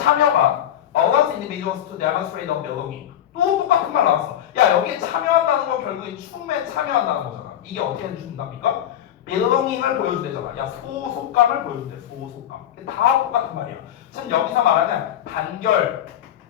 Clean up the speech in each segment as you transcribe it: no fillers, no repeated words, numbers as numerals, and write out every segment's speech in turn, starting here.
참여가 allows individuals to demonstrate a belonging. 또 똑같은 말 나왔어. 야, 여기에 참여한다는 건 결국에 춤에 참여한다는 거잖아. 이게 어떻게 해준답니까? belonging을 보여주대잖아. 야, 소속감을 보여준대. 소속감. 다 똑같은 말이야. 지금 여기서 말하는 단결,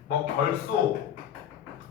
뭐 결속,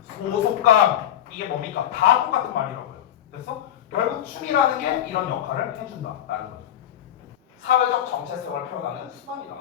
소속감, 이게 뭡니까? 다 똑같은 말이라고요. 됐어? 결국 춤이라는 게 이런 역할을 해준다라는 거죠. 사회적 정체성을 표현하는 수단이다.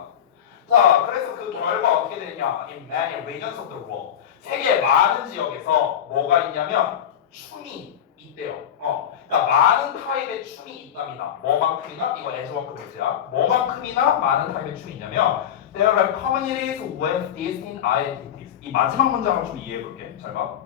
자, 그래서 그 결과 어떻게 되냐? In many regions of the world. 세계 많은 지역에서 뭐가 있냐면 춤이 있대요. 그러니까 많은 타입의 춤이 있답니다. 뭐만큼이나? 이거 에즈워크 베이스야. 뭐만큼이나 많은 타입의 춤이 있냐면 There are communities with distinct identities. 이 마지막 문장을 좀 이해해 볼게. 잘 봐.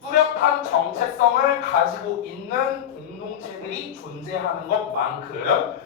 뚜렷한 정체성을 가지고 있는 공동체들이 존재하는 것만큼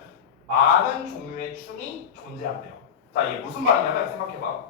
많은 종류의 춤이 존재한대요. 자, 이게 무슨 말이냐면 생각해봐.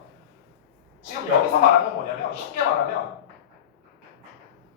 지금 여기서 말하는 건 뭐냐면 쉽게 말하면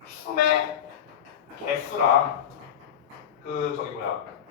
춤의 개수랑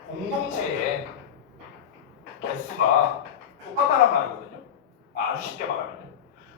공동체의 개수가 똑같다는 말이거든요. 아주 쉽게 말하면요.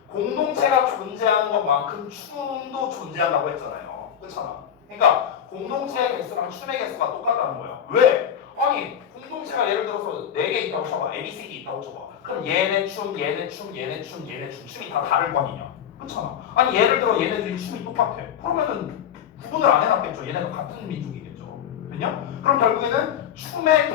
공동체가 존재하는 것만큼 춤도 존재한다고 했잖아요. 그렇잖아. 그러니까 공동체의 개수랑 춤의 개수가 똑같다는 거예요. 왜? 아니 공동체가 예를 들어서 4개 있다고 쳐봐. ABCD 있다고 쳐봐. 그럼 얘네 춤, 얘네 춤, 얘네 춤, 얘네 춤 춤이 다 다를 거 아니냐. 그렇잖아. 아니 예를 들어 얘네들이 춤이 똑같아. 그러면은 구분을 안 해놨겠죠. 얘네가 같은 민족이겠죠. 그렇냐? 그럼 결국에는 춤의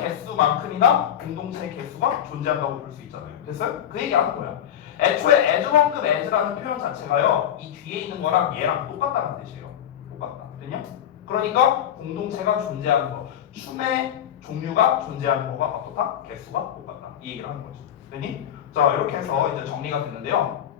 개수만큼이나 공동체의 개수가 존재한다고 볼 수 있잖아요. 됐어요? 그 얘기하는 거야. 애초에 as만큼 as라는 표현 자체가요. 이 뒤에 있는 거랑 얘랑 똑같다는 뜻이에요. 똑같다. 됐냐? 그러니까 공동체가 존재하는 거, 춤의 종류가 존재하는 거가 어떻다? 개수가 똑같다. 이 얘기를 하는 거죠. 됐니? 자, 이렇게 해서 이제 정리가 됐는데요.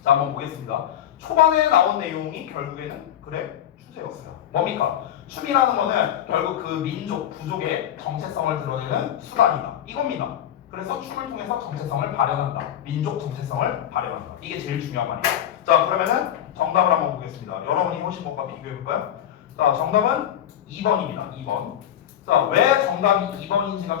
자, 한번 보겠습니다. 초반에 나온 내용이 결국에는 그래 추세였어요. 뭡니까? 춤이라는 거는 결국 그 민족, 부족의 정체성을 드러내는 수단이다. 이겁니다. 그래서 춤을 통해서 정체성을 발현한다. 민족 정체성을 발현한다. 이게 제일 중요한 말이에요. 자, 그러면은 정답을 한번 보겠습니다. 여러분이 해오신 것과 비교해볼까요? 자, 정답은 2번입니다. 2번. 자, 왜 정답이 2번인지가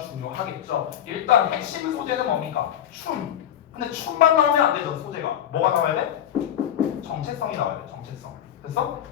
중요하겠죠. 일단 핵심 소재는 뭡니까? 춤. 근데 춤만 나오면 안 되죠. 소재가. 뭐가 나와야 돼? 정체성이 나와야 돼. 정체성. 됐어?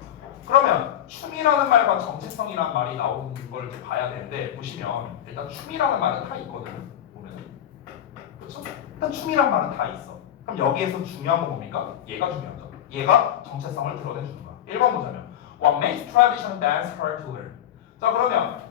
그러면 춤이라는 말과 정체성이라는 말이 나오는 걸 이제 봐야 되는데 보시면 일단 춤이라는 말은 다 있거든요. 보면은. 그렇죠? 일단 춤이라는 말은 다 있어. 그럼 여기에서 중요한 건 뭡니까? 얘가 중요하죠. 얘가 정체성을 드러내주는 거야. 1번 보자면 What makes traditional dance hard to learn? 자, 그러면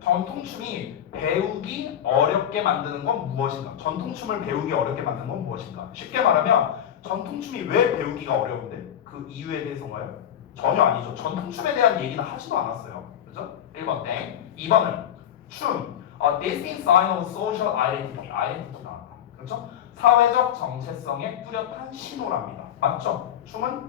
전통춤이 배우기 어렵게 만드는 건 무엇인가? 전통춤을 배우기 어렵게 만드는 건 무엇인가? 쉽게 말하면 전통춤이 왜 배우기가 어려운데? 그 이유에 대해서인가요? 전혀 아니죠. 전통춤에 대한 얘기는 하지도 않았어요. 그죠? 1번 땡. 2번은 춤. A distinct sign of social identity. identity 나왔다. 그렇죠? 사회적 정체성의 뚜렷한 신호랍니다. 맞죠? 춤은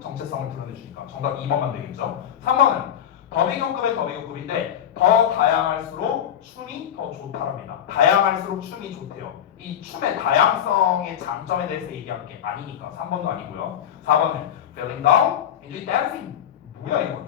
정체성을 드러내주니까 정답 2번만 되겠죠? 3번은 더비교급의 더비교급인데 더 다양할수록 춤이 더 좋다랍니다. 다양할수록 춤이 좋대요. 이 춤의 다양성의 장점에 대해서 얘기하는 게 아니니까 3번도 아니고요. 4번은 feeling down, enjoy dancing. 뭐야 이거?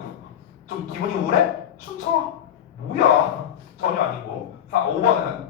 좀 기분이 우울해? 춤춰. 뭐야? 전혀 아니고. 5번은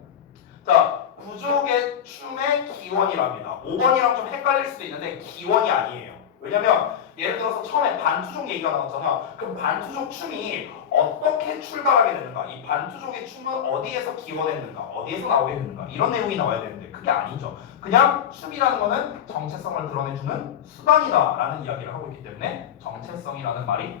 자 부족의 춤의 기원이랍니다. 5번이랑 좀 헷갈릴 수도 있는데 기원이 아니에요. 왜냐면 예를 들어서 처음에 반투족 얘기가 나왔잖아. 그럼 반투족 춤이 어떻게 출발하게 되는가? 이 반투족의 춤은 어디에서 기원했는가? 어디에서 나오게 되는가? 이런 내용이 나와야 되는데 그게 아니죠. 그냥 춤이라는 거는 정체성을 드러내주는 수단이다라는 이야기를 하고 있기 때문에 정체성이라는 말이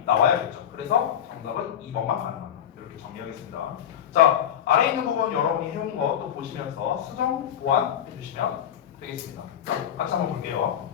나와야겠죠. 그래서 정답은 2번만 가능하다. 이렇게 정리하겠습니다. 자, 아래 있는 부분 여러분이 해온 거 또 보시면서 수정 보완해 주시면 되겠습니다. 자, 같이 한번 볼게요.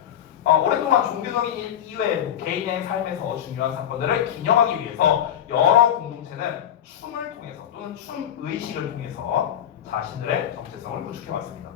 오랫동안 종교적인 일 이외에도 개인의 삶에서 중요한 사건들을 기념하기 위해서 여러 공동체는 춤을 통해서 또는 춤 의식을 통해서 자신들의 정체성을 구축해왔습니다.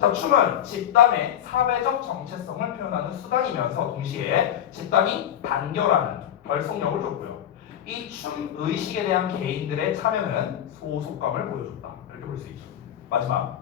자, 춤은 집단의 사회적 정체성을 표현하는 수단이면서 동시에 집단이 단결하는 결속력을 줬고요. 이 춤 의식에 대한 개인들의 참여는 소속감을 보여줬다. 이렇게 볼 수 있죠. 마지막,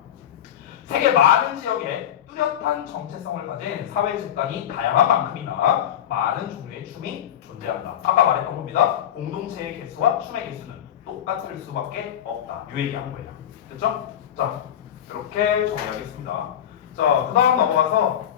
세계 많은 지역에 뚜렷한 정체성을 가진 사회 집단이 다양한 만큼이나 많은 종류의 춤이 존재한다. 아까 말했던 겁니다. 공동체의 개수와 춤의 개수는 똑같을 수밖에 없다. 이 얘기한 거예요. 됐죠? 자, 이렇게 정리하겠습니다. 자, 그 다음 넘어가서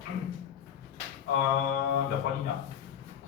몇 번이냐?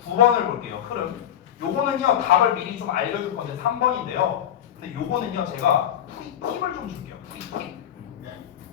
9번을 볼게요. 흐름. 요거는요 답을 미리 좀 알려줄 건데 3번인데요. 근데 요거는요 제가 풀이 팁을 좀 줄게요. 풀이 팁.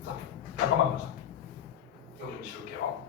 자, 잠깐만 보자. 이거 좀 지울게요.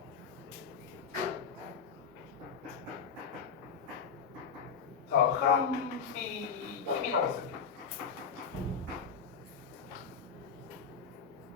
자, 흐름 풀이 팁이라고 쓸게요.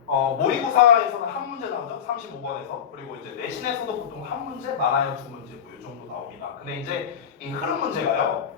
모의고사에서는 한 문제 나오죠. 35번에서. 그리고 이제 내신에서도 보통 한 문제, 많아야 두 문제 뭐 이 정도 나옵니다. 근데 이제 이 흐름 문제가요.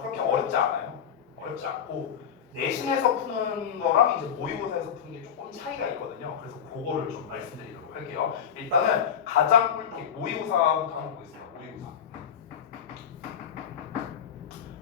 그렇게 어렵지 않아요. 어렵지 않고 내신에서 푸는 거랑 이제 모의고사에서 푸는 게 조금 차이가 있거든요. 그래서 그거를 좀 말씀드리도록 할게요. 일단은 가장 꿀팁 모의고사부터 한번 보겠습니다.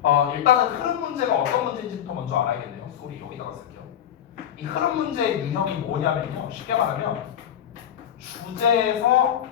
모의고사. 일단은 흐름 문제가 어떤 문제인지부터 먼저 알아야겠네요. 소리 여기다가 쓸게요. 이 흐름 문제의 유형이 뭐냐면요. 쉽게 말하면 주제에서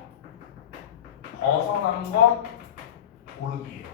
벗어난 것 고르기예요.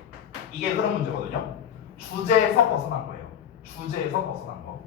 이게 흐름 문제거든요. 주제에서 벗어난 거예요. 주제에서 벗어난 거.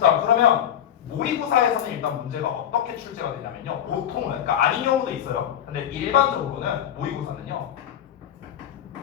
자, 그러면 모의고사에서는 일단 문제가 어떻게 출제가 되냐면요. 보통은, 그러니까 아닌 경우도 있어요. 근데 일반적으로는 모의고사는요.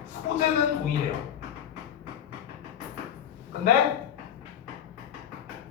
소재는 동일해요. 근데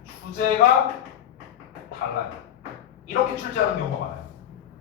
주제가 달라요. 이렇게 출제하는 경우가 많아요.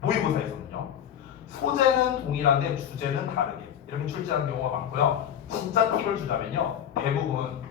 모의고사에서는요. 소재는 동일한데 주제는 다르게 이렇게 출제하는 경우가 많고요. 진짜 팁을 주자면요. 대부분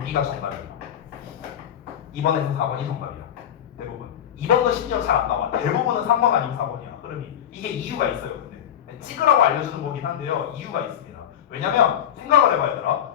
여기가 정답입니다. 2번에서 4번이 정답이야. 대부분. 2번도 심지어 잘 안 나와. 대부분은 3번 아니면 4번이야. 흐름이. 이게 이유가 있어요. 근데 찍으라고 알려주는 거긴 한데요. 이유가 있습니다. 왜냐면 생각을 해봐 얘들아.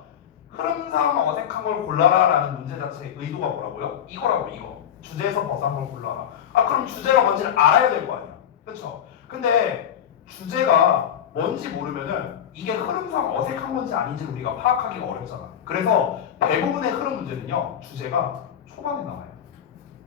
흐름상 어색한 걸 골라라라는 문제 자체의 의도가 뭐라고요? 이거라고 이거. 주제에서 벗어난 걸 골라라. 그럼 주제가 뭔지를 알아야 될 거 아니야. 그렇죠? 근데 주제가 뭔지 모르면은 이게 흐름상 어색한 건지 아닌지 우리가 파악하기가 어렵잖아. 그래서 대부분의 흐름 문제는요. 주제가 초반에 나와요.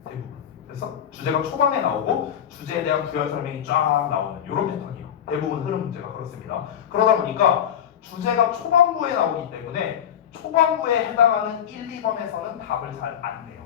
대부분. 그래서 주제가 초반에 나오고 주제에 대한 부연 설명이 쫙 나오는 이런 패턴이에요. 대부분 흐름 문제가 그렇습니다. 그러다 보니까 주제가 초반부에 나오기 때문에 초반부에 해당하는 1, 2번에서는 답을 잘 안 내요.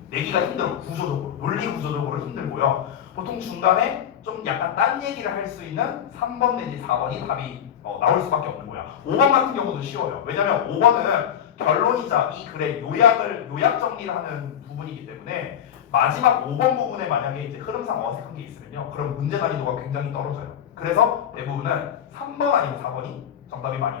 내기가 힘들어. 구조적으로. 논리 구조적으로 힘들고요. 보통 중간에 좀 약간 딴 얘기를 할 수 있는 3번 내지 4번이 답이 나올 수밖에 없는 거야. 5번 같은 경우도 쉬워요. 왜냐면 5번은 결론이자 이 글의 요약 정리를 하는 부분이기 때문에 마지막 5번 부분에 만약에 이제 흐름상 어색한 게 있으면요. 그럼 문제 난이도가 굉장히 떨어져요. 그래서 대부분은 3번 아니면 4번이 정답이 많이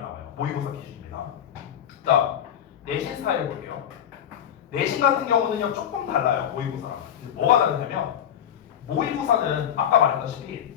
나와요. 모의고사 기준입니다. 자, 내신 스타일 볼게요. 내신 같은 경우는요 조금 달라요. 모의고사랑. 뭐가 다르냐면 모의고사는 아까 말했다시피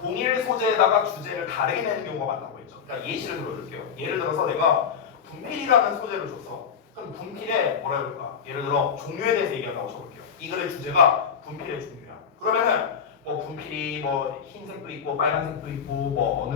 동일 소재에다가 주제를 다르게 내는 경우가 많다고 했죠. 그러니까 예시를 들어줄게요. 예를 들어서 내가 분필이라는 소재를 줬어. 그럼 분필에 뭐라 해볼까? 예를 들어 종류에 대해서 얘기한다고 쳐볼게요. 이 글의 주제가 분필의 종류야. 그러면은 뭐 분필이 뭐 흰색도 있고 빨간색도 있고 뭐 어느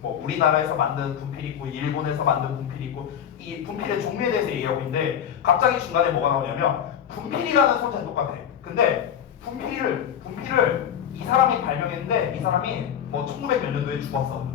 뭐 우리나라에서 만든 분필이 있고 일본에서 만든 분필이 있고 이 분필의 종류에 대해서 얘기하고 있는데 갑자기 중간에 뭐가 나오냐면 분필이라는 소재는 똑같아. 근데 분필을 이 사람이 발명했는데 이 사람이 뭐 1900 몇 년도에 죽었어.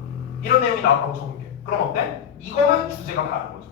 이런 내용이 나왔다고 쳐볼게. 그럼 어때? 이거는 주제가 다른 거죠.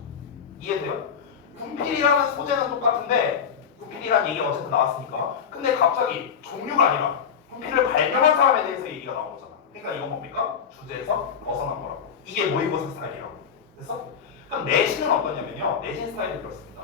이해돼요? 분필이라는 소재는 똑같은데 분필이라는 얘기가 어쨌든 나왔으니까 근데 갑자기 종류가 아니라 분필을 발명한 사람에 대해서 얘기가 나온 거잖아. 그러니까 이건 뭡니까? 주제에서 벗어난 거라고. 이게 모의고사 스타일이라고. 됐어? 그럼 내신은 어떠냐면요. 내신 스타일이 그렇습니다.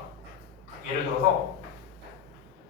예를 들어서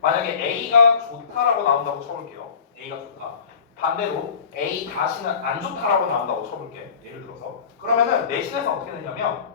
만약에 A가 좋다라고 나온다고 쳐볼게요. A가 좋다. 반대로 A 다시는 안 좋다라고 나온다고 쳐볼게. 예를 들어서 그러면은 내신에서 어떻게 되냐면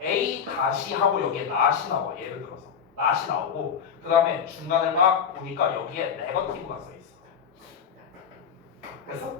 A 다시 하고 여기에 not이 나와. 예를 들어서 not이 나오고 그 다음에 중간을 막 보니까 여기에 네거티브가 써있어. 그래서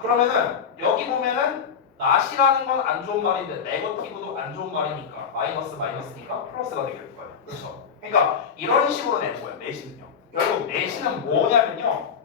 그러면은 여기 보면은 not이라는 건 안 좋은 말인데 네거티브도 안 좋은 말이니까 마이너스니까 플러스가 되게 거예요. 그렇죠? 그러니까 이런 식으로 내는 거예요. 내신은요. 결국 내신은 뭐냐면요.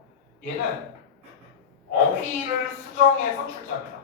얘는 어휘를 수정해서 출제합니다.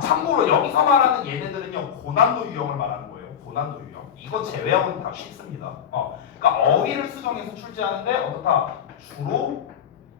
참고로 여기서 말하는 얘네들은요. 고난도 유형을 말하는 거예요. 고난도 유형. 이거 제외하고는 다 쉽습니다. 그러니까 어휘를 수정해서 출제하는데 어떻다? 주로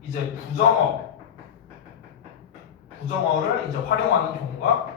이제 부정어를 이제 활용하는 경우가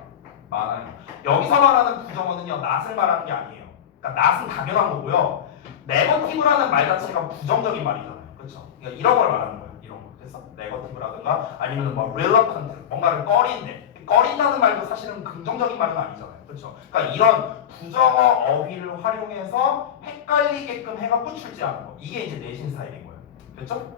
많아요. 여기서 말하는 부정어는요, not을 말하는 게 아니에요. 그러니까 not은 당연한 거고요. 네거티브라는 말 자체가 부정적인 말이잖아요. 그렇죠? 그러니까 이런 걸 말하는 거예요. 이런 거. 그래서 네거티브라든가 아니면 뭐 reluctant, 뭔가를 꺼린데 꺼린다는 말도 사실은 긍정적인 말은 아니잖아요. 그렇죠? 그러니까 이런 부정어 어휘를 활용해서 헷갈리게끔 해갖고 출제하는 거. 이게 이제 내신 스타일인 거예요. 됐죠?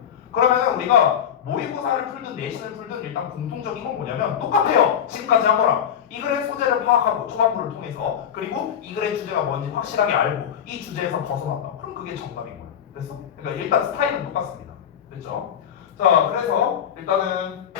그러면은 우리가 모의고사를 풀든 내신을 풀든 일단 공통적인 건 뭐냐면 똑같아요. 지금까지 한 거랑. 이 글의 소재를 파악하고 초반부를 통해서 그리고 이 글의 주제가 뭔지 확실하게 알고 이 주제에서 벗어났다. 그럼 그게 정답인 거예요. 됐어? 그러니까 일단 스타일은 똑같습니다. 됐죠? 자, 그래서 일단은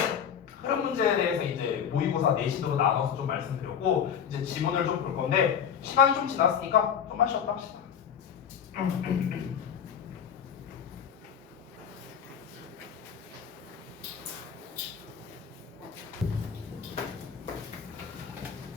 흐름 문제에 대해서 이제 모의고사 내신으로 나눠서 좀 말씀드렸고 이제 지문을 좀 볼 건데 시간이 좀 지났으니까 좀만 쉬었다 합시다.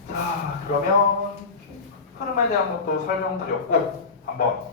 자, 그러면 흐름에 대한 것도 설명드렸고 한번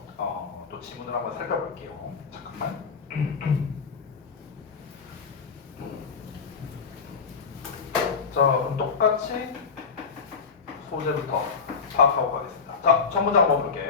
또 지문을 한번 살펴볼게요. 잠깐만. 자, 그럼 똑같이 소재부터 파악하고 가겠습니다. 자, 첫 문장 한번 볼게.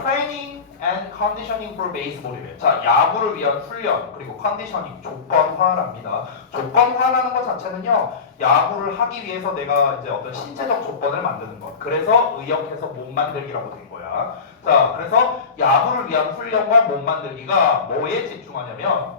Training and conditioning for baseball이래. 자, 야구를 위한 훈련 그리고 컨디셔닝 조건화랍니다. 조건화라는 것 자체는요, 야구를 하기 위해서 내가 이제 어떤 신체적 조건을 만드는 것. 그래서 의역해서 몸 만들기라고 된 거야. 자, 그래서 야구를 위한 훈련과 몸 만들기가 뭐에 집중하냐면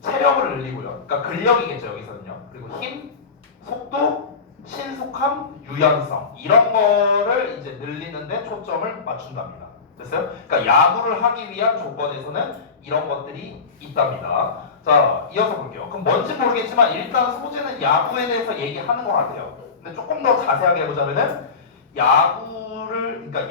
체력을 늘리고요. 그러니까 근력이겠죠 여기서는요. 그리고 힘, 속도, 신속함, 유연성 이런 거를 이제 늘리는데 초점을 맞춘답니다. 됐어요? 그러니까 야구를 하기 위한 조건에서는 이런 것들이 있답니다. 자, 이어서 볼게요. 그럼 뭔지 모르겠지만 일단 소재는 야구에 대해서 얘기하는 것 같아요. 근데 조금 더 자세하게 해보자면은 그러니까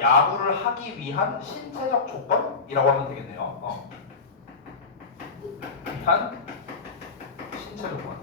야구를 하기 위한 신체적 조건이라고 하면 되겠네요. 위한 신체 조건.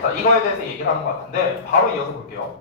자, 이거에 대해서 얘기를 하는 것 같은데 바로 이어서 볼게요.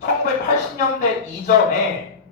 1980년대 이전에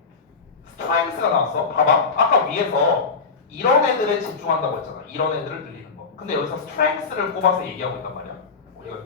스트렝스가 나왔어. 봐봐. 아까 위에서 이런 애들에 집중한다고 했잖아. 이런 애들을 늘리는 거. 근데 여기서 스트렝스를 꼽아서 얘기하고 있단 말이야. 우리가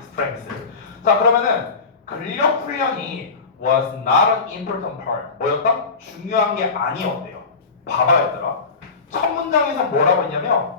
스트렝스. 자, 그러면은 근력 훈련이 was not an important part. 뭐였다? 중요한 게 아니었대요. 봐봐 얘들아. 첫 문장에서 뭐라고 했냐면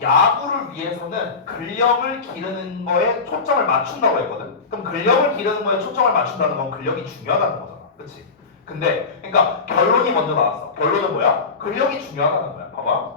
야구를 위해서는 근력을 기르는 거에 초점을 맞춘다고 했거든. 그럼 근력을 기르는 거에 초점을 맞춘다는 건 근력이 중요하다는 거잖아. 그치? 근데 그러니까 결론이 먼저 나왔어. 결론은 뭐야? 근력이 중요하다는 거야. 봐봐.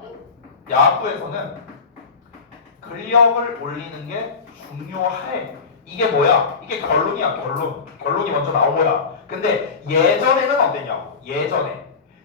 야구에서는 근력을 올리는 게 중요해. 이게 뭐야? 이게 결론이야. 결론이 먼저 나온 거야. 근데 예전에는 어땠냐고.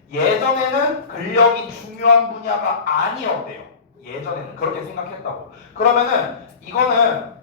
예전에는 근력이 중요한 분야가 아니었대요. 예전에는 그렇게 생각했다고. 그러면은 이거는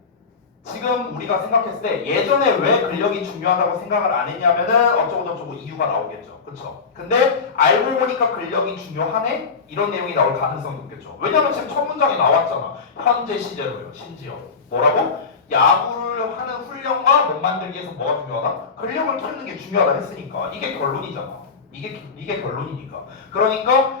지금 우리가 생각했을 때 예전에 왜 근력이 중요하다고 생각을 안 했냐면은 어쩌고저쩌고 이유가 나오겠죠. 그쵸? 근데 알고 보니까 근력이 중요하네? 이런 내용이 나올 가능성이 높겠죠. 왜냐면 지금 첫 문장에 나왔잖아. 현재 시제로요. 심지어. 뭐라고? 야구를 하는 훈련과 몸 만들기에서 뭐가 중요하다? 근력을 키우는 게 중요하다 했으니까 이게 결론이잖아. 이게 결론이니까. 그러니까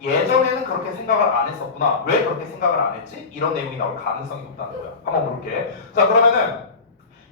예전에는 그렇게 생각을 안 했었구나. 왜 그렇게 생각을 안 했지? 이런 내용이 나올 가능성이 높다는 거야. 한번 볼게. 자, 그러면은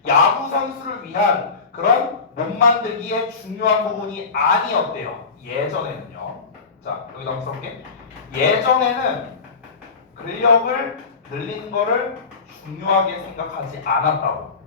야구 선수를 위한 그런 몸 만들기의 중요한 부분이 아니었대요. 예전에는요. 자, 여기다 한번 써볼게. 예전에는 근력을 늘리는 거를 중요하게 생각하지 않았다고.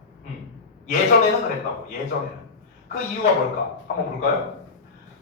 예전에는 그랬다고. 예전에는. 그 이유가 뭘까? 한번 볼까요?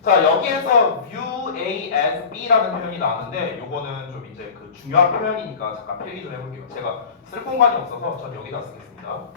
자, 여기에서 view A as B라는 표현이 나왔는데 요거는 좀 이제 그 중요한 표현이니까 잠깐 필기 좀 해볼게요. 제가 쓸 공간이 없어서 전 여기다 쓰겠습니다.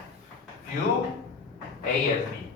view A as B.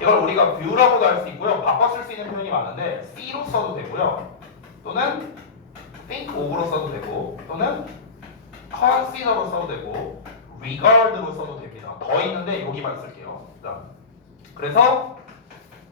이걸 우리가 view라고도 할 수 있고요. 바꿔 쓸 수 있는 표현이 많은데 C로 써도 되고요. 또는 think of로 써도 되고 또는 consider로 써도 되고 regard로 써도 됩니다. 더 있는데 여기만 쓸게요. 자, 그래서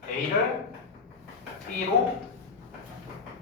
A를 B로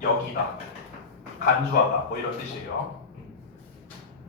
여기다 간주하다 뭐 이런 뜻이에요.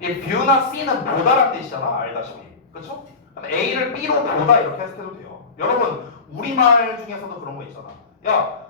이 view나 C는 보다란 뜻이잖아. 알다시피. 그렇죠? A를 B로 보다 이렇게 해석해도 돼요. 여러분 우리말 중에서도 그런 거 있잖아. 야,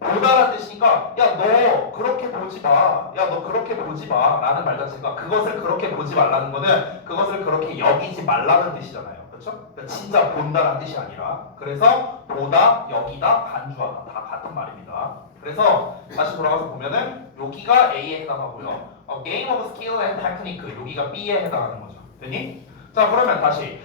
보다라는 뜻이니까 야 너 그렇게 보지 마. 야 너 그렇게 보지 마. 라는 말 자체가 그것을 그렇게 보지 말라는 거는 그것을 그렇게 여기지 말라는 뜻이잖아요. 그렇죠? 그러니까 진짜 본다라는 뜻이 아니라 그래서 보다, 여기다, 간주하다 다 같은 말입니다. 그래서 다시 돌아가서 보면은 여기가 A에 해당하고요. Game of Skill and Technique 여기가 B에 해당하는 거죠. 됐니? 자 그러면 다시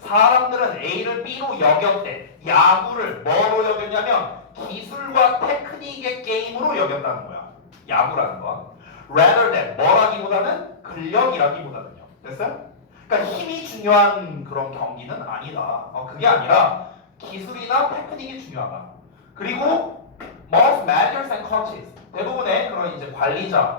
사람들은 A를 B로 여겼대. 야구를 뭐로 여겼냐면 기술과 테크닉의 게임으로 여겼다는 거야. 야구라는 거. Rather than 뭐라기보다는 근력이라기보다는요. 됐어요? 그러니까 힘이 중요한 그런 경기는 아니다. 그게 아니라 기술이나 테크닉이 중요하다. 그리고 most managers and coaches 대부분의 그런 이제 관리자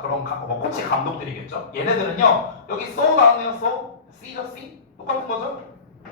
그런 코치 감독들이겠죠. 얘네들은요 여기 so 나왔네요. so C죠 C 똑같은 거죠.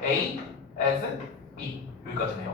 A as B 여기까지네요.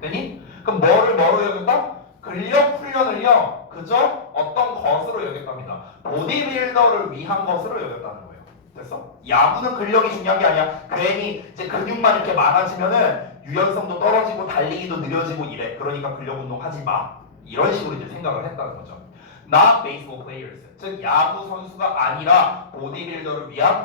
되니? 그럼 뭐로 여겼다? 근력 훈련을요 그저 어떤 것으로 여겼답니다. 보디빌더를 위한 것으로 여겼다는 거예요. 됐어? 야구는 근력이 중요한 게 아니야. 괜히 이제 근육만 이렇게 많아지면은 유연성도 떨어지고 달리기도 느려지고 이래. 그러니까 근력 운동 하지 마. 이런 식으로 이제 생각을 했다는 거죠. Not baseball players. 즉 야구 선수가 아니라 보디빌더를 위한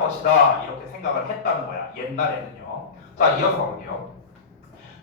것이다. 이렇게 생각을 했다는 거야. 옛날에는요. 자 이어서 가볼게요.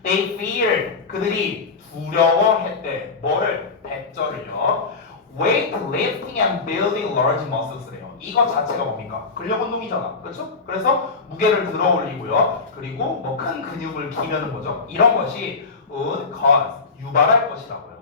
They feared. 그들이 두려워했대. 뭐를? 백절을요. weightlifting and building large muscles래요. 이거 자체가 뭡니까? 근력 운동이잖아. 그렇죠? 그래서 무게를 들어 올리고요. 그리고 뭐 큰 근육을 기르는 거죠. 이런 것이 would cause 유발할 것이라고요.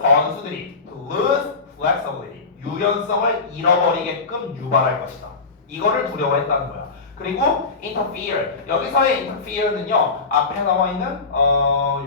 선수들이 to lose flexibility 유연성을 잃어버리게끔 유발할 것이다. 이거를 두려워했다는 거야. 그리고 interfere 여기서의 interfere는요 앞에 나와 있는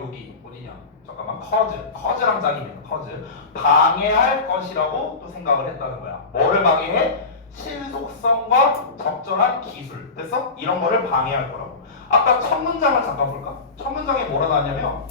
여기 어디냐? 잠깐만 cause랑 짝입니다. cause 방해할 것이라고 또 생각을 했다는 거야. 뭐를 방해해? 신속성과 적절한 기술. 됐어? 이런 거를 방해할 거라고. 아까 첫 문장을 잠깐 볼까? 첫 문장에 뭐라 나왔냐면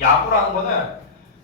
야구라는 거는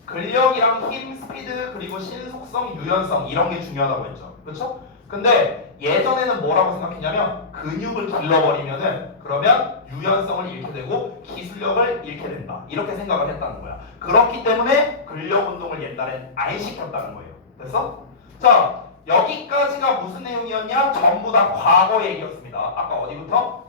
근력이랑 힘, 스피드, 그리고 신속성, 유연성 이런 게 중요하다고 했죠. 그렇죠? 근데 예전에는 뭐라고 생각했냐면 근육을 길러버리면은 그러면 유연성을 잃게 되고 기술력을 잃게 된다. 이렇게 생각을 했다는 거야. 그렇기 때문에 근력 운동을 옛날엔 안 시켰다는 거예요. 됐어? 자, 여기까지가 무슨 내용이었냐? 전부 다 과거 얘기였습니다. 아까 어디부터?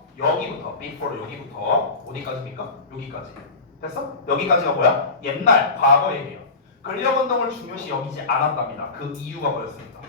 여기부터, before 여기부터 어디까지입니까? 여기까지. 됐어? 여기까지가 뭐야? 옛날, 과거 얘기예요. 근력 운동을 중요시 여기지 않았답니다. 그 이유가 뭐였습니까?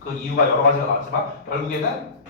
그 이유가 여러 가지가 나왔지만 결국에는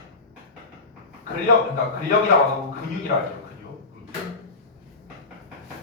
그러니까 근력이라고 안 하고 근육이라 할게요.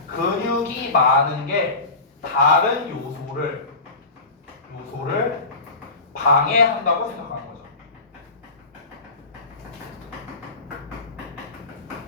근육이 많은 게 다른 요소를 방해한다고 생각하는 거죠.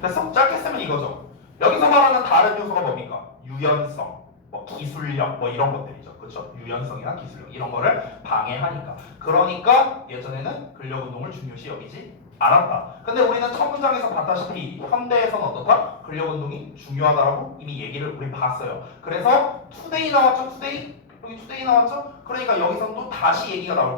됐어? 짧게 쓰면 이거죠. 여기서 말하는 다른 요소가 뭡니까? 유연성, 뭐 기술력, 뭐 이런 것들이죠. 그렇죠? 유연성이나 기술력 이런 거를 방해하니까. 그러니까 예전에는 근력 운동을 중요시 여기지 않았다. 근데 우리는 첫 문장에서 봤다시피 현대에서는 어떻다? 근력 운동이 중요하다라고 이미 얘기를 우리 봤어요. 그래서 투데이 나왔죠? 투데이? 여기 투데이 나왔죠? 그러니까 여기서는 또 다시 얘기가 나올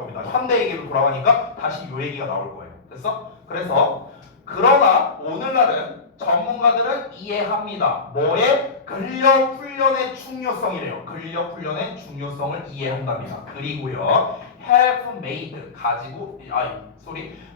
겁니다. 현대 얘기로 돌아가니까 다시 요 얘기가 나올 거예요. 됐어? 그래서 그러나 오늘날은 전문가들은 이해합니다. 뭐에? 근력 훈련의 중요성이래요. 근력 훈련의 중요성을 이해한답니다. 그리고요, have made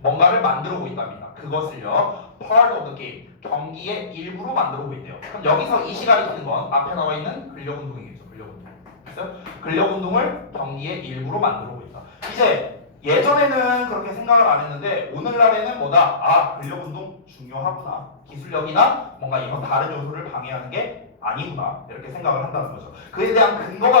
뭔가를 만들고 있답니다. 그것을요, part of the game 경기의 일부로 만들고 있대요. 그럼 여기서 이 시간이 드는 건 앞에 나와 있는 근력 운동이겠죠. 근력 운동. 그래서 근력 운동을 경기의 일부로 만들고 있다. 이제 예전에는 그렇게 생각을 안 했는데 오늘날에는 뭐다? 아, 근력 운동 중요하구나. 기술력이나 뭔가 이런 다른 요소를 방해하는 게 아니구나. 이렇게 생각을 한다는 거죠. 그에 대한 근거가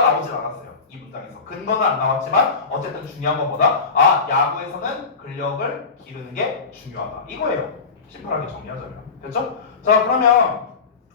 나오질 않았어요. 이 문장에서. 근거는 안 나왔지만 어쨌든 중요한 건 뭐다? 아, 야구에서는 근력을 기르는 게 중요하다. 이거예요. 심플하게 정리하자면. 됐죠? 자, 그러면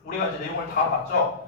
우리가 이제 내용을 다 봤죠?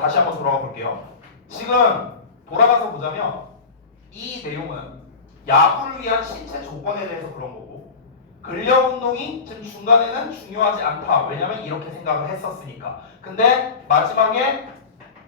다시 한번 돌아가 볼게요. 지금 돌아가서 보자면 이 내용은 야구를 위한 신체 조건에 대해서 그런 거고 근력 운동이 지금 중간에는 중요하지 않다. 왜냐면 이렇게 생각을 했었으니까. 근데 마지막에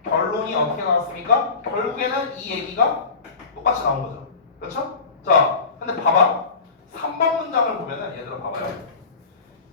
결론이 어떻게 나왔습니까? 결국에는 이 얘기가 똑같이 나온 거죠. 그렇죠? 자, 근데 봐봐. 3번 문장을 보면은 얘들아 봐봐요.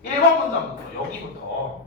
1번 문장부터 여기부터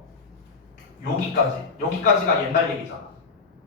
여기까지가 옛날 얘기잖아.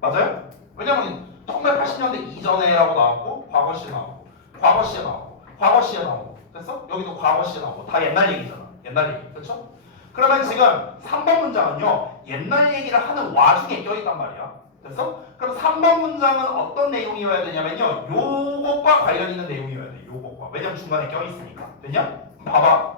맞아요? 왜냐면 1980년대 이전에라고 나왔고 과거 시에 나오고 과거 시에 나오고 과거 시에 나오고 됐어? 여기도 과거 시에 나오고 다 옛날 얘기잖아. 옛날 얘기. 그렇죠? 그러면 지금 3번 문장은요. 옛날 얘기를 하는 와중에 껴있단 말이야. 됐어? 그럼 3번 문장은 어떤 내용이어야 되냐면요. 요것과 관련 있는 내용이어야 돼. 요것과. 왜냐면 중간에 껴있으니까. 됐냐? 봐봐.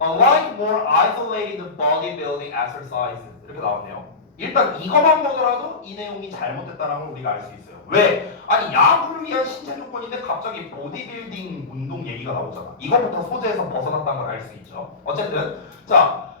Unlike more isolated bodybuilding exercises 이렇게 나왔네요. 일단 이것만 보더라도 이 내용이 잘못됐다는 걸 우리가 알 수 있어요. 왜? 아니 야구를 위한 신체 조건인데 갑자기 보디빌딩 운동 얘기가 나오잖아. 이거부터 소재에서 벗어났다는 걸 알 수 있죠. 어쨌든 자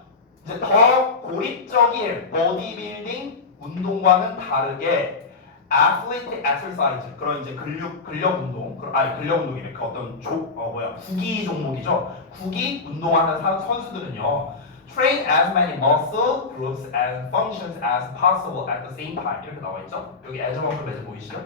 이제 더 고립적인 보디빌딩 운동과는 다르게 athletic exercise 그런 이제 근력 운동 근력 운동이래. 그 어떤 구기 종목이죠. 구기 운동하는 선수들은요. train as many muscle groups and functions as possible at the same time 이렇게 나와 있죠. 여기 as만큼 매즈 보이시죠?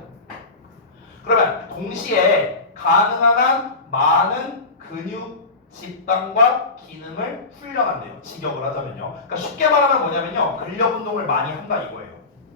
그러면 동시에 가능한 한 많은 근육 집단과 기능을 훈련한대요. 직역을 하자면요. 그러니까 쉽게 말하면 뭐냐면요. 근력 운동을 많이 한다 이거예요.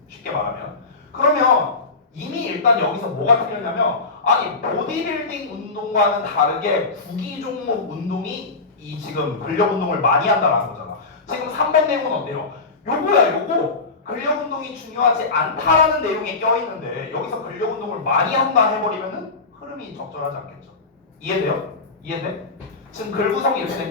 쉽게 말하면. 그러면 이미 일단 여기서 뭐가 틀렸냐면 아니 보디빌딩 운동과는 다르게 구기 종목 운동이 이 지금 근력 운동을 많이 한다라는 거잖아. 지금 3번 내용은 어때요? 요거야 요거. 근력 운동이 중요하지 않다라는 내용이 껴있는데 여기서 근력 운동을 많이 한다 해버리면은 흐름이 적절하지 않겠죠. 이해돼요? 이해돼? 지금 글 구성이 이렇게 된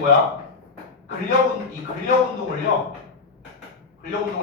거야. 근력 운동을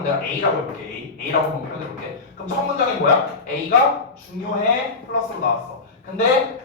내가 A라고 해볼게. A라고 한번 표현해볼게. 그럼 첫 문장이 뭐야? A가 중요해 플러스로 나왔어. 근데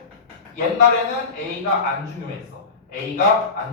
옛날에는 A가 안 중요했어. A가 안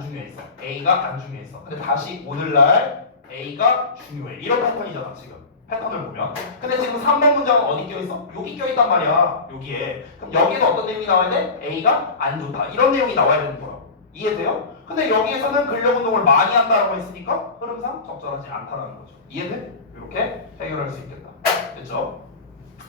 중요했어. 근데 다시 오늘날 A가 중요해. 이런 패턴이잖아 지금. 패턴을 보면. 근데 지금 3번 문장은 어디 껴있어? 여기 껴있단 말이야. 여기에. 그럼 여기에는 어떤 내용이 나와야 돼? A가 안 좋다. 이런 내용이 나와야 되는 거야. 이해돼요? 근데 여기에서는 근력 운동을 많이 한다고 했으니까 흐름상 적절하지 않다는 거죠. 이해돼? 이렇게 해결할 수 있겠다. 됐죠?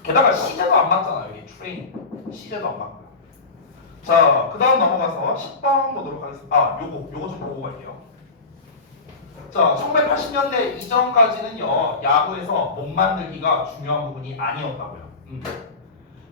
게다가 시제도 안 맞잖아. 여기 트레이닝. 시제도 안 맞고요. 자, 그 다음 넘어가서 10번 보도록 하겠습니다. 요거 좀 보고 갈게요. 자, 1980년대 이전까지는요, 야구에서 몸 만들기가 중요한 부분이 아니었다고요.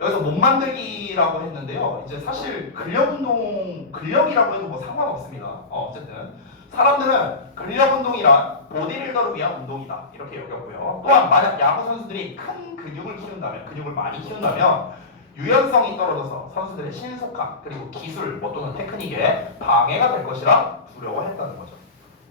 여기서 몸 만들기라고 했는데요. 이제 사실 근력이라고 해도 뭐 상관없습니다. 어쨌든 사람들은 근력 운동이란 보디빌더를 위한 운동이다 이렇게 여겼고요. 또한 만약 야구 선수들이 큰 근육을 많이 키운다면 유연성이 떨어져서 선수들의 신속함 그리고 기술 또는 테크닉에 방해가 될 것이라 두려워했다는 거죠.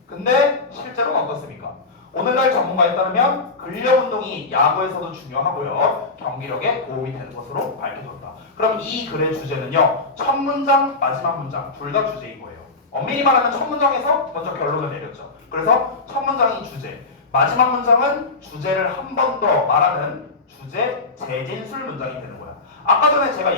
근데 실제로는 어떻습니까? 오늘날 전문가에 따르면 근력 운동이 야구에서도 중요하고요. 경기력에 도움이 되는 것으로 밝혀졌다. 그럼 이 글의 주제는요. 첫 문장, 마지막 문장 둘 다 주제인 거예요. 엄밀히 말하면 첫 문장에서 먼저 결론을 내렸죠. 그래서 첫 문장이 주제, 마지막 문장은 주제를 한 번 더 말하는 주제 재진술 문장이 되는 거야. 아까 전에 제가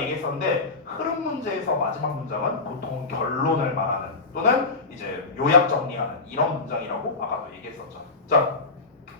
얘기했었는데 흐름 문제에서 마지막 문장은 보통 결론을 말하는 또는 이제 요약 정리하는 이런 문장이라고 아까도 얘기했었죠. 자,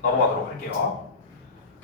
넘어가도록 할게요.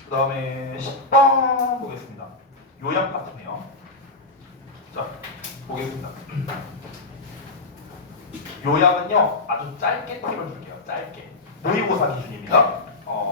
그 다음에 10번 보겠습니다. 요약 같으네요. 자, 보겠습니다. 요약은요, 아주 짧게 팁을줄게요. 짧게. 모의고사 기준입니다.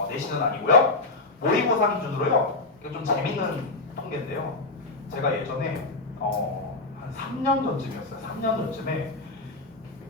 내신은 아니고요. 모의고사 기준으로요. 이거 좀 재밌는 통계인데요. 제가 예전에 한 3년 전쯤이었어요. 3년 전쯤에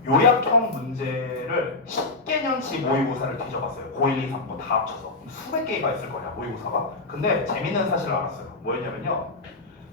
요약형 문제를 10개년치 모의고사를 뒤져봤어요. 고1, 2, 3고 다 합쳐서. 수백 개가 있을 거냐, 모의고사가. 근데 재밌는 사실을 알았어요. 뭐였냐면요.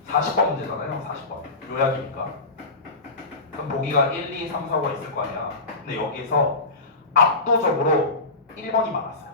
40번 문제잖아요. 40번. 요약이니까. 그럼 보기가 1, 2, 3, 4가 있을 거 아니야. 근데 여기서 압도적으로 1번이 많았어요.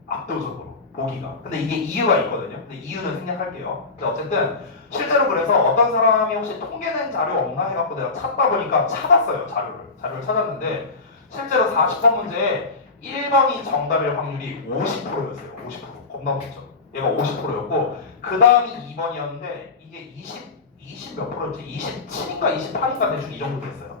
압도적으로. 보기가. 근데 이게 이유가 있거든요. 근데 이유는 생략할게요. 근데 어쨌든 실제로 그래서 어떤 사람이 혹시 통계낸 자료 없나 해갖고 내가 찾다 보니까 찾았어요. 자료를 찾았는데 실제로 40번 문제에 1번이 정답일 확률이 50%였어요. 50%. 겁나 높죠. 얘가 50%였고 그 다음이 2번이었는데 이게 20 몇 프로였지? 27인가 28인가 대충 이 정도 됐어요.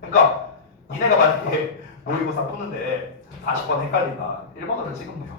그러니까 니네가 만약에 모의고사 푸는데 40번 헷갈린다. 1번으로 찍으면 돼요.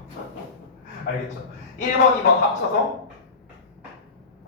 알겠죠? 1번, 2번 합쳐서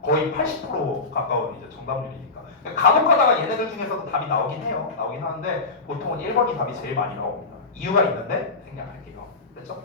거의 80% 가까운 이제 정답률이니까. 간혹 가다가 얘네들 중에서도 답이 나오긴 해요. 나오긴 하는데 보통은 1번이 답이 제일 많이 나옵니다. 이유가 있는데 생략할게요. 됐죠?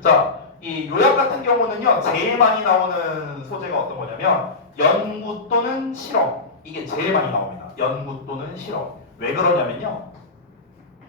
자, 이 요약 같은 경우는요 제일 많이 나오는 소재가 어떤 거냐면 연구 또는 실험. 이게 제일 많이 나옵니다. 연구 또는 실험. 왜 그러냐면요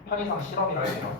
편의상 실험이라 해요.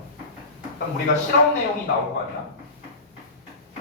그럼 우리가 실험 내용이 나올 거 아니야?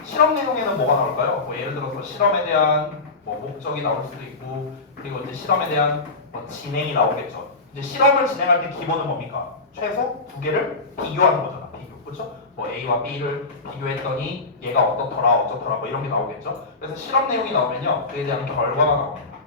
실험 내용에는 뭐가 나올까요? 뭐 예를 들어서 실험에 대한 뭐 목적이 나올 수도 있고, 그리고 이제 실험에 대한 뭐 진행이 나오겠죠. 이제 실험을 진행할 때 기본은 뭡니까? 최소 두 개를 비교하는 거잖아. 비교, 그렇죠? 뭐 A와 B를 비교했더니 얘가 어떻더라, 어쩌더라, 뭐 이런 게 나오겠죠. 그래서 실험 내용이 나오면요, 그에 대한 결과가 나옵니다.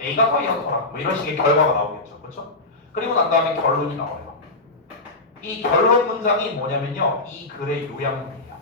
A가 더 이렇더라, 뭐 이런 식의 결과가 나오겠죠, 그렇죠? 그리고 난 다음에 결론이 나와요. 이 결론 문장이 뭐냐면요, 이 글의 요약문이에요.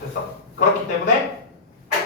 됐어? 그렇기 때문에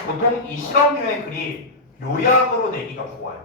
보통 이 실험류의 글이 요약으로 내기가 좋아요.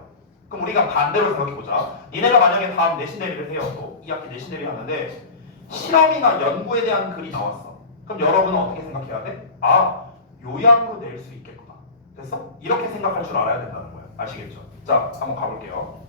그럼 우리가 반대로 생각해보자. 니네가 만약에 다음 내신 대비를 해요. 또 2학기 내신 대비 하는데 실험이나 연구에 대한 글이 나왔어. 그럼 여러분은 어떻게 생각해야 돼? 아, 요약으로 낼 수 있겠구나. 됐어? 이렇게 생각할 줄 알아야 된다는 거예요. 아시겠죠? 자, 한번 가볼게요.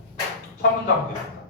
첫 문장 보겠습니다.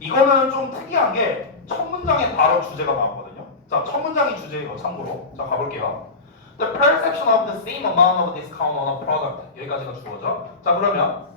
이거는 좀 특이한 게 첫 문장에 바로 주제가 나왔거든요. 자, 첫 문장이 주제예요. 참고로. 자, 가볼게요. The perception of the same amount of discount on a product. 여기까지가 주어죠. 자, 그러면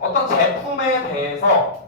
어떤 제품에 대해서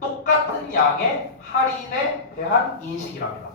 똑같은 양의 할인에 대한 인식이랍니다.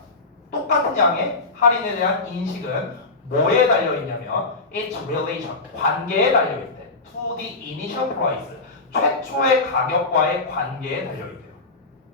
똑같은 양의 할인에 대한 인식은 뭐에 달려있냐면 its relation, 관계에 달려있대. To the initial price, 최초의 가격과의 관계에 달려있대요.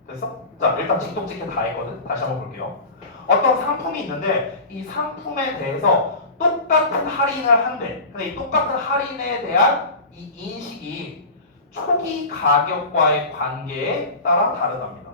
됐어? 자, 일단 직독직해 다 했거든. 다시 한번 볼게요. 어떤 상품이 있는데 이 상품에 대해서 똑같은 할인을 한대. 근데 이 똑같은 할인에 대한 이 인식이 초기 가격과의 관계에 따라 다르답니다.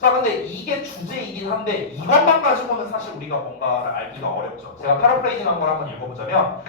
자, 근데 이게 주제이긴 한데 이것만 가지고는 사실 우리가 뭔가를 알기가 어렵죠. 제가 패러프레이징한 걸 한번 읽어보자면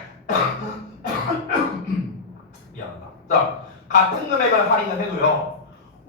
미안하다. 자, 같은 금액을 할인을 해도요.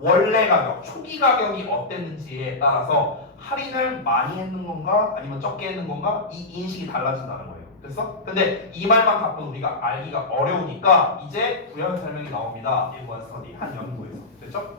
원래 가격, 초기 가격이 어땠는지에 따라서 할인을 많이 했는 건가 아니면 적게 했는 건가 이 인식이 달라진다는 거예요. 됐어? 근데 이 말만 갖고는 우리가 알기가 어려우니까 이제 부연 설명이 나옵니다. 일본 스터디 한 연구에서. 됐죠?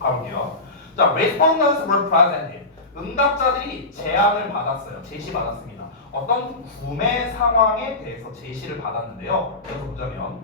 가볼게요. 자, respondents were presented. 응답자들이 제안을 받았어요. 제시받았습니다. 어떤 구매 상황에 대해서 제시를 받았는데요. 그래서 보자면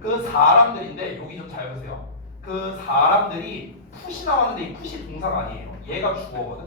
그 사람들인데 여기 좀 잘 보세요. 그 사람들이 푸시 나왔는데 이 푸시 동사가 아니에요. 얘가 주어거든.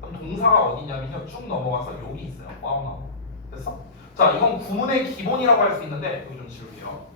그럼 동사가 어디냐면요. 쭉 넘어가서 여기 있어요. 와우 나오. 됐어? 자, 이건 구문의 기본이라고 할 수 있는데 여기 좀 지울게요.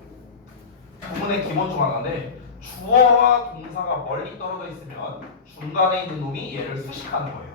구문의 기본 중 하나인데 주어와 동사가 멀리 떨어져 있으면 중간에 있는 놈이 얘를 수식하는 거예요.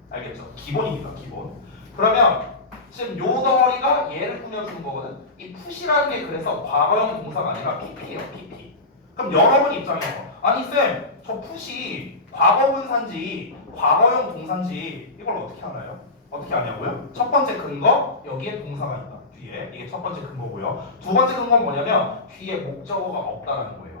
알겠죠? 기본입니다. 기본. 그러면 지금 요 덩어리가 얘를 꾸며주는 거거든. 이 푸시라는 게 그래서 과거형 동사가 아니라 PP예요. PP. 그럼 여러분 입장에서 아니 쌤, 저 푸시 과거분사인지 과거형 동사인지 이걸 어떻게 알아요? 어떻게 아냐고요? 첫 번째 근거 여기에 동사가 있다. 뒤에 이게 첫 번째 근거고요. 두 번째 근거는 뭐냐면 뒤에 목적어가 없다라는 거예요.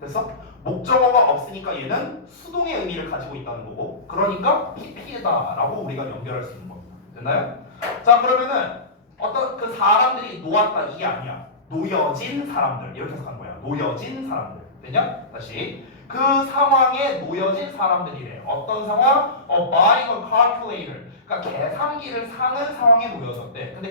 됐어? 목적어가 없으니까 얘는 수동의 의미를 가지고 있다는 거고 그러니까 PP다라고 우리가 연결할 수 있는 겁니다. 됐나요? 자, 그러면은 어떤 그 사람들이 놓았다 이게 아니야. 놓여진 사람들 이렇게 해석한 거야. 놓여진 사람들. 되냐? 다시 그 상황에 놓여진 사람들이래. 어떤 상황? buying a calculator. 그러니까 계산기를 사는 상황에 놓여졌대. 근데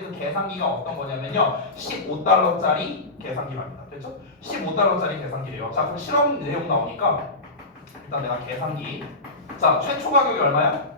그 계산기가 어떤 거냐면요. 15달러짜리 계산기랍니다. 됐죠? 15달러짜리 계산기래요. 자, 그럼 실험 내용 나오니까 일단 내가 계산기. 자, 최초 가격이 얼마야?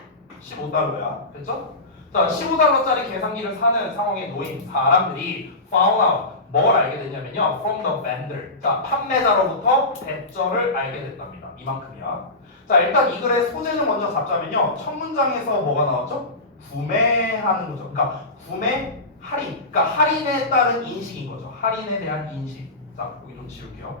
15달러야. 됐죠? 자, 15달러짜리 계산기를 사는 상황에 놓인 사람들이 found out. 뭘 알게 됐냐면요. From the vendor. 자, 판매자로부터 대절을 알게 됐답니다. 이만큼이야. 자, 일단 이 글의 소재를 먼저 잡자면요. 첫 문장에서 뭐가 나왔죠? 구매하는 거죠. 그러니까 구매, 할인. 그러니까 할인에 따른 인식인 거죠. 할인에 대한 인식. 자, 여기 좀 지울게요.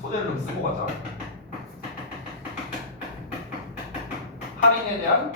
소재를 좀 쓰고 가자. 할인에 대한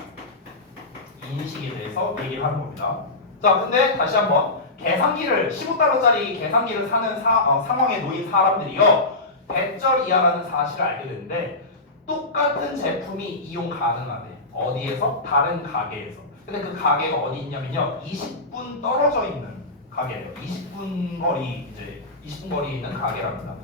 인식에 대해서 얘기를 하는 겁니다. 자, 근데 다시 한번. 계산기를 15달러짜리 계산기를 사는 상황에 놓인 사람들이요 대절 이하라는 사실을 알게 되는데 똑같은 제품이 이용 가능하대. 어디에서? 다른 가게에서. 근데 그 가게가 어디 있냐면요 20분 떨어져 있는 가게래요. 20분 거리 이제 20분 거리에 있는 가게랍니다.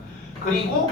그리고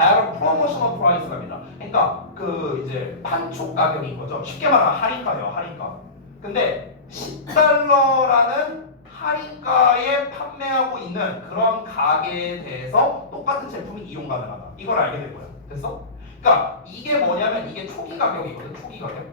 at a promotional price랍니다. 그러니까 그 이제 판촉 가격인 거죠. 쉽게 말하면 할인가예요. 할인가. 근데 10달러라는 할인가에 판매하고 있는 그런 가게에 대해서 똑같은 제품이 이용 가능하다. 이걸 알게 된 거야. 됐어? 그러니까 이게 뭐냐면 이게 초기 가격이거든. 초기 가격.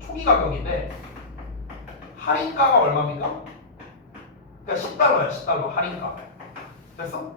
초기 가격인데 할인가가 얼마입니까? 그러니까 10달러야. 10달러 할인가. 됐어?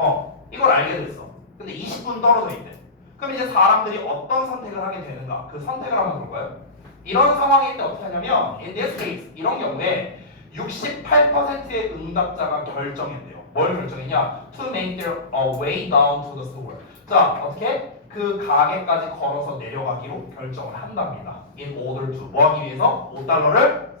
이걸 알게 됐어. 근데 20분 떨어져 있대. 그럼 이제 사람들이 어떤 선택을 하게 되는가? 그 선택을 한번 볼까요? 이런 상황일 때 어떻게 하냐면 in this case 이런 경우에 68%의 응답자가 결정했대요. 뭘 결정했냐? To make their way down to the store. 자, 어떻게? 그 가게까지 걸어서 내려가기로 결정을 한답니다. In order to 뭐 하기 위해서? 5달러를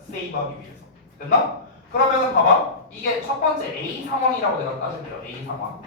세이브하기 위해서. 됐나? 그러면은 봐봐. 이게 첫 번째 A 상황이라고 내가 따질게요. A 상황.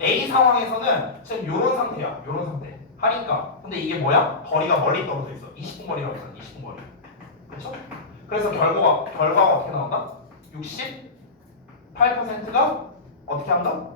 A 상황에서는 지금 요런 상태야. 요런 상태. 하니까. 근데 이게 뭐야? 거리가 멀리 떨어져 있어. 20분 거리라고 했잖아. 20분 거리. 그렇죠? 그래서 결과가 어떻게 나온다? 68%가 어떻게 한다?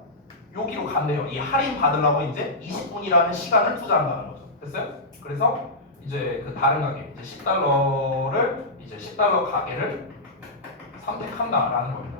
여기로 간대요. 이 할인 받으려고 이제 20분이라는 시간을 투자한다는 거죠. 됐어요? 그래서 이제 그 다른 가게, 이제 10달러를 이제 10달러 가게를 선택한다라는 겁니다.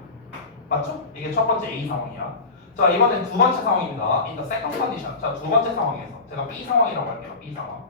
맞죠? 이게 첫 번째 A 상황이야. 자, 이번엔 두 번째 상황입니다. In the second condition. 자, 두 번째 상황에서 제가 B 상황이라고 할게요. B 상황.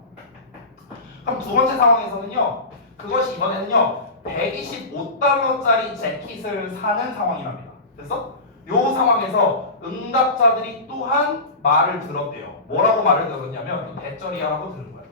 그럼 두 번째 상황에서는요. 그것이 이번에는요. 125달러짜리 재킷을 사는 상황이랍니다. 됐어? 요 상황에서 응답자들이 또한 말을 들었대요. 뭐라고 말을 들었냐면 또 대절이야라고 들은 거야.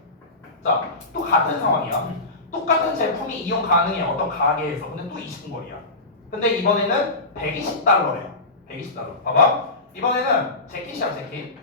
자, 또 같은 상황이야. 똑같은 제품이 이용 가능해. 어떤 가게에서. 근데 또 20분 거리야. 근데 이번에는 120달러래요. 120달러. 봐봐. 이번에는 재킷이야, 재킷.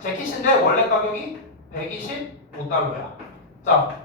재킷인데 원래 가격이 125달러야. 자,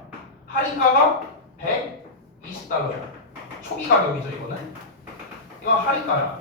할인가가 120달러야. 초기 가격이죠, 이거는. 이건 할인가야.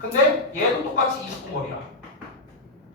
근데 얘도 똑같이 20분 거리야.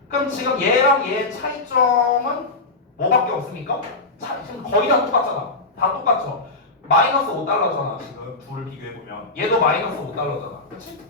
그럼 지금 얘랑 얘의 차이점은 뭐밖에 없습니까? 지금 거의 다 똑같잖아. 다 똑같죠. 마이너스 5달러잖아. 지금 둘을 비교해보면 얘도 마이너스 5달러잖아. 그치?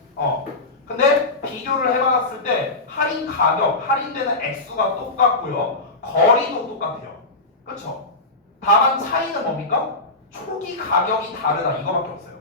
근데 비교를 해봤을 때 할인 가격, 할인되는 액수가 똑같고요. 거리도 똑같아요. 그쵸? 다만 차이는 뭡니까? 초기 가격이 다르다. 이거밖에 없어요.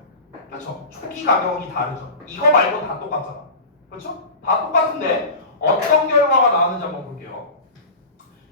그쵸? 초기 가격이 다르죠. 이거 말고 다 똑같잖아. 그렇죠? 다 똑같은데 어떤 결과가 나오는지 한번 볼게요.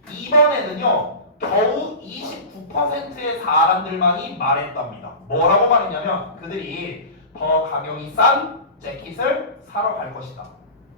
이번에는요. 겨우 29%의 사람들만이 말했답니다. 뭐라고 말했냐면 그들이 더 가격이 싼 재킷을 사러 갈 것이다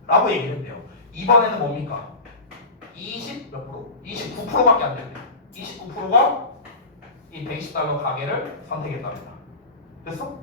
라고 얘기를 했대요. 이번에는 뭡니까? 20 몇 프로? 29%밖에 안 된대요. 29%가 이 110달러 가게를 선택했답니다. 됐어?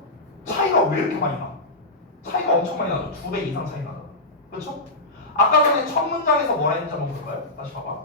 차이가 왜 이렇게 많이 나? 차이가 엄청 많이 나죠. 2배 이상 차이 나잖아. 그렇죠? 아까 전에 첫 문장에서 뭐라 했는지 한번 볼까요? 다시 봐봐.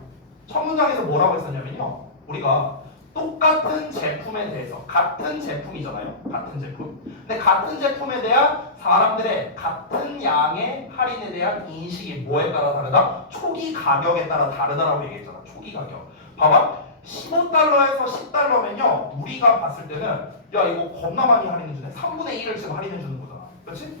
첫 문장에서 뭐라고 했었냐면요. 우리가 똑같은 제품에 대해서 같은 제품이잖아요. 같은 제품. 근데 같은 제품에 대한 사람들의 같은 양의 할인에 대한 인식이 뭐에 따라 다르다? 초기 가격에 따라 다르다라고 얘기했잖아. 초기 가격. 봐봐. 15달러에서 10달러면요. 우리가 봤을 때는 야 이거 겁나 많이 할인해주네. 3분의 1을 지금 할인해주는 거잖아. 그렇지?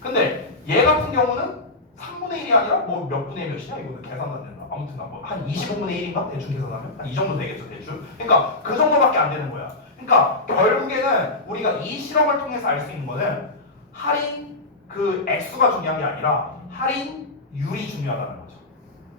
근데 얘 같은 경우는 3분의 1이 아니라 뭐 몇 분의 몇이야? 이거는 계산도 안 된다. 아무튼 뭐한 25분의 1인가? 대충 계산하면? 한 이 정도 되겠죠 대충? 그러니까 그 정도밖에 안 되는 거야. 그러니까 결국에는 우리가 이 실험을 통해서 알 수 있는 거는 할인 그 액수가 중요한 게 아니라 할인율이 중요하다는 거죠.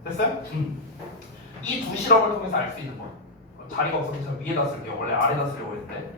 됐어요? 이 두 실험을 통해서 알 수 있는 거. 자리가 없어서 제가 위에다 쓸게요. 원래 아래다 쓰려고 했는데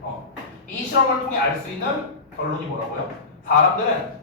이 실험을 통해 알 수 있는 결론이 뭐라고요? 사람들은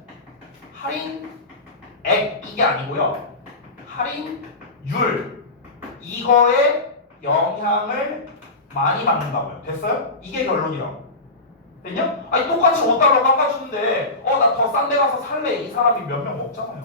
할인액 이게 아니고요. 할인율 이거에 영향을 많이 받는다고요. 됐어요? 이게 결론이라고. 됐냐? 아니 똑같이 5달러 깎아주는데 나 더 싼 데 가서 살래 이 사람이 몇 명 없잖아요.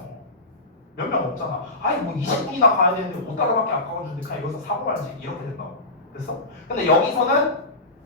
몇 명 없잖아. 아니 뭐 20분이나 가야 되는데 5달러밖에 안 깎아주는데 그냥 여기서 사고 말지 이렇게 된다고. 됐어? 근데 여기서는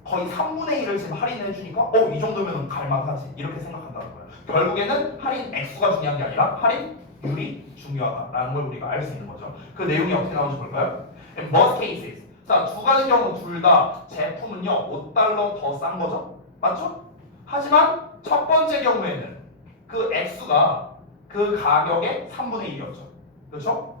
거의 3분의 1을 지금 할인해 주니까 이 정도면 갈만하지 이렇게 생각한다는 거예요. 결국에는 할인 액수가 중요한 게 아니라 할인율이 중요하다라는 걸 우리가 알 수 있는 거죠. 그 내용이 어떻게 나오는지 볼까요? In most cases 자, 두 가지 경우 둘 다 제품은요 5달러 더 싼 거죠. 맞죠? 하지만 첫 번째 경우에는 그 액수가 그 가격의 3분의 1이었죠. 그렇죠?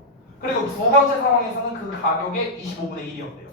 그리고 두 번째 상황에서는 그 가격의 25분의 1이었대요.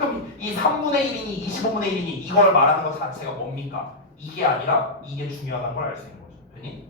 그럼 이 3분의 1이니 25분의 1이니 이걸 말하는 것 자체가 뭡니까? 이게 아니라 이게 중요하다는 걸 알 수 있는 거죠. 됐니?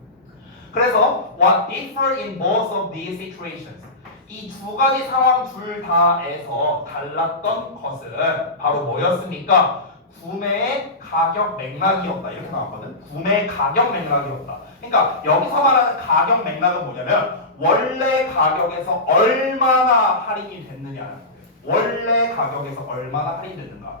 그래서 what differ in both of these situations 이 두 가지 상황 둘 다에서 달랐던 것은 바로 뭐였습니까? 구매의 가격 맥락이었다. 이렇게 나왔거든. 구매 가격 맥락이었다. 그러니까 여기서 말하는 가격 맥락은 뭐냐면 원래 가격에서 얼마나 할인이 됐느냐. 원래 가격에서 얼마나 할인됐는가.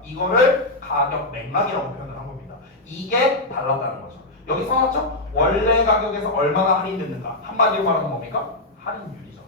이거를 가격 맥락이라고 표현을 한 겁니다. 이게 달랐다는 거죠. 여기 써놨죠? 원래 가격에서 얼마나 할인됐는가. 한마디로 말하면 뭡니까? 할인율이죠.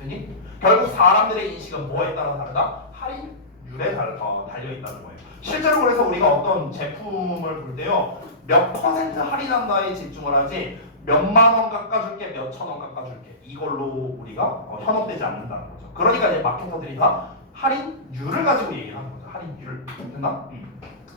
할인율. 결국 사람들의 인식은 뭐에 따라 다르다? 할인율에 달려있다는 거예요. 실제로 그래서 우리가 어떤 제품을 볼 때요. 몇 퍼센트 할인한다에 집중을 하지 몇만 원 깎아줄게, 몇천 원 깎아줄게. 이걸로 우리가 현혹되지 않는다는 거죠. 그러니까 이제 마케터들이 다 할인율을 가지고 얘기를 하는 거죠. 할인율. 됐나?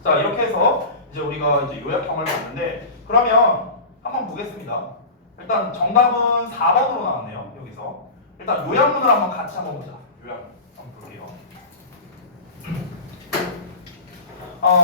자, 이렇게 해서 이제 우리가 이제 요약형을 봤는데 그러면 한번 보겠습니다. 일단 정답은 4번으로 나왔네요. 여기서. 일단 요약문을 한번 같이 한번 보자. 요약 한번 볼게요.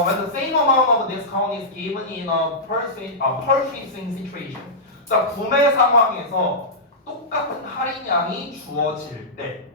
When the same amount of discount is given in a purchasing situation. 자, 구매 상황에서 똑같은 할인량이 주어질 때,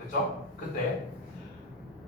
됐죠? 그때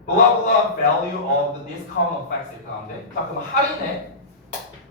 blah blah value of the discount affects it 나오는데, 자, 그럼 할인의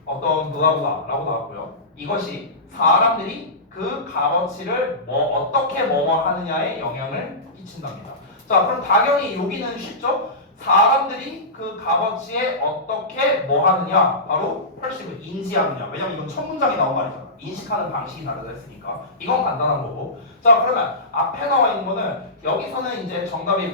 어떤 blah blah라고 나왔고요. 이것이 사람들이 그 값어치를 어떻게 하느냐에 영향을 끼친답니다. 자, 그럼 당연히 여기는 쉽죠? 사람들이 그 값어치에 어떻게 하느냐, 바로 perceive, 인지하느냐. 왜냐면 이건 첫 문장에 나온 말이잖아. 인식하는 방식이 다르다 했으니까 이건 간단한 거고. 자, 그러면 앞에 나와 있는 거는 여기서는 이제 정답이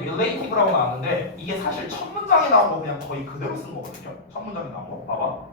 relative라고 나왔는데 이게 사실 첫 문장에 나온 거 그냥 거의 그대로 쓴 거거든요. 첫 문장에 나온 거 봐봐.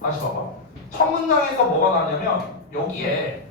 다시 봐봐. 첫 문장에서 뭐가 나왔냐면 여기에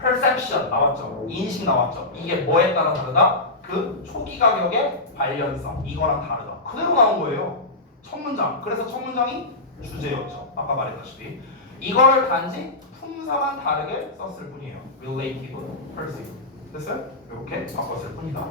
perception 나왔죠. 인식 나왔죠. 이게 뭐에 따라 다르다? 그 초기 가격의 관련성, 이거랑 다르다. 그대로 나온 거예요. 첫 문장. 그래서 첫 문장이 주제였죠. 아까 말했다시피. 이거를 단지 품사만 다르게 썼을 뿐이에요. relative, perceive. 됐어요? 이렇게 바꿨을 뿐이다.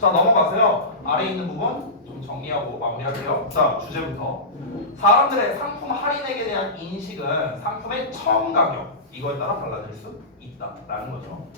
자, 넘어가세요. 아래에 있는 부분 좀 정리하고 마무리할게요. 자, 주제부터. 사람들의 상품 할인액에 대한 인식은 상품의 처음 가격, 이거에 따라 달라질 수 있다라는 거죠.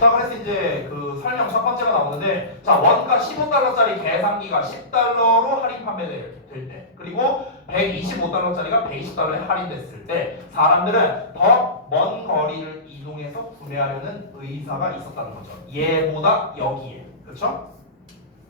자, 그래서 이제 그 설명 첫 번째가 나오는데, 자, 원가 15달러짜리 계산기가 10달러로 할인 판매될 때, 그리고 125달러짜리가 120달러에 할인됐을 때 사람들은 더 먼 거리를 이동해서 구매하려는 의사가 있었다는 거죠. 얘보다 여기에. 그렇죠?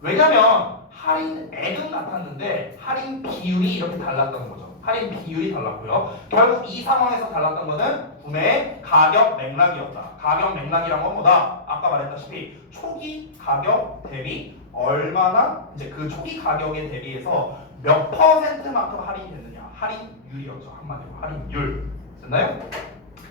왜냐면 할인액은 같았는데 할인 비율이 이렇게 달랐다는 거죠. 할인 비율이 달랐고요. 결국 이 상황에서 달랐던 거는 구매의 가격 맥락이었다. 가격 맥락이란 건 뭐다? 아까 말했다시피 초기 가격 대비 얼마나 이제 그 초기 가격에 대비해서 몇 퍼센트만큼 할인이 됐느냐. 할인율이었죠. 한마디로 할인율. 됐나요?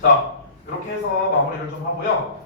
자, 이렇게 해서 마무리를 좀 하고요.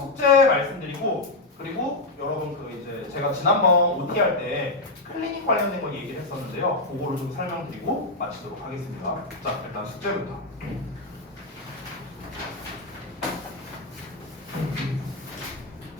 숙제 말씀드리고, 그리고 여러분 그 이제 제가 지난번 OT 할 때 클리닉 관련된 거 얘기를 했었는데요. 그거를 좀 설명드리고 마치도록 하겠습니다. 자, 일단 숙제부터.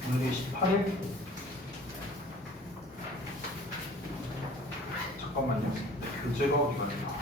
오늘이 18일. 잠깐만요. 교재가 어디 갔냐?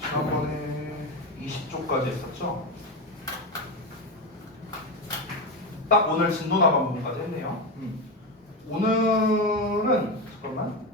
지난번에 20쪽까지 했었죠? 딱 오늘 진도 나간 부분까지 했네요. 오늘은 잠깐만.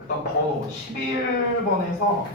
일단 번호 11번에서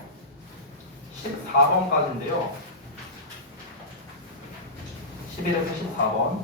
14번까지인데요. 11에서 14번.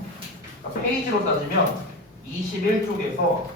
그러니까 페이지로 따지면 21쪽에서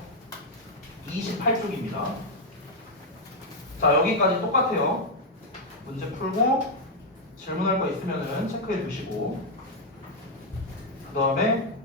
28쪽입니다. 자, 여기까지 똑같아요. 문제 풀고 질문할 거 있으면은 체크해 주시고, 그 다음에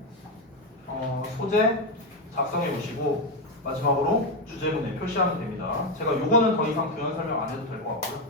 소재 작성해 보시고 마지막으로 주제문에 표시하면 됩니다. 제가 요거는 더 이상 부연 설명 안 해도 될 것 같고요.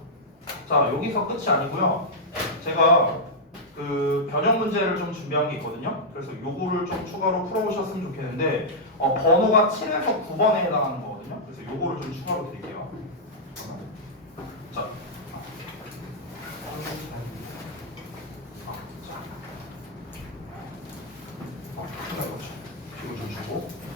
자, 여기서 끝이 아니고요. 제가 그 변형 문제를 좀 준비한 게 있거든요. 그래서 요거를 좀 추가로 풀어보셨으면 좋겠는데 번호가 7에서 9번에 해당하는 거거든요. 그래서 요거를 좀 추가로 드릴게요. 자, 자.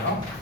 하겠습니다.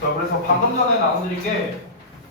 자, 그래서 방금 전에 나눠드린 게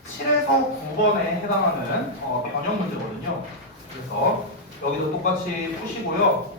7에서 9번에 해당하는 변형 문제거든요. 그래서 여기도 똑같이 푸시고요.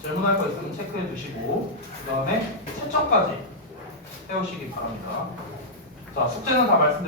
질문할 거 있으면 체크해 주시고 그 다음에 채점까지 해오시기 바랍니다. 자, 숙제는 다 말씀드렸습니다.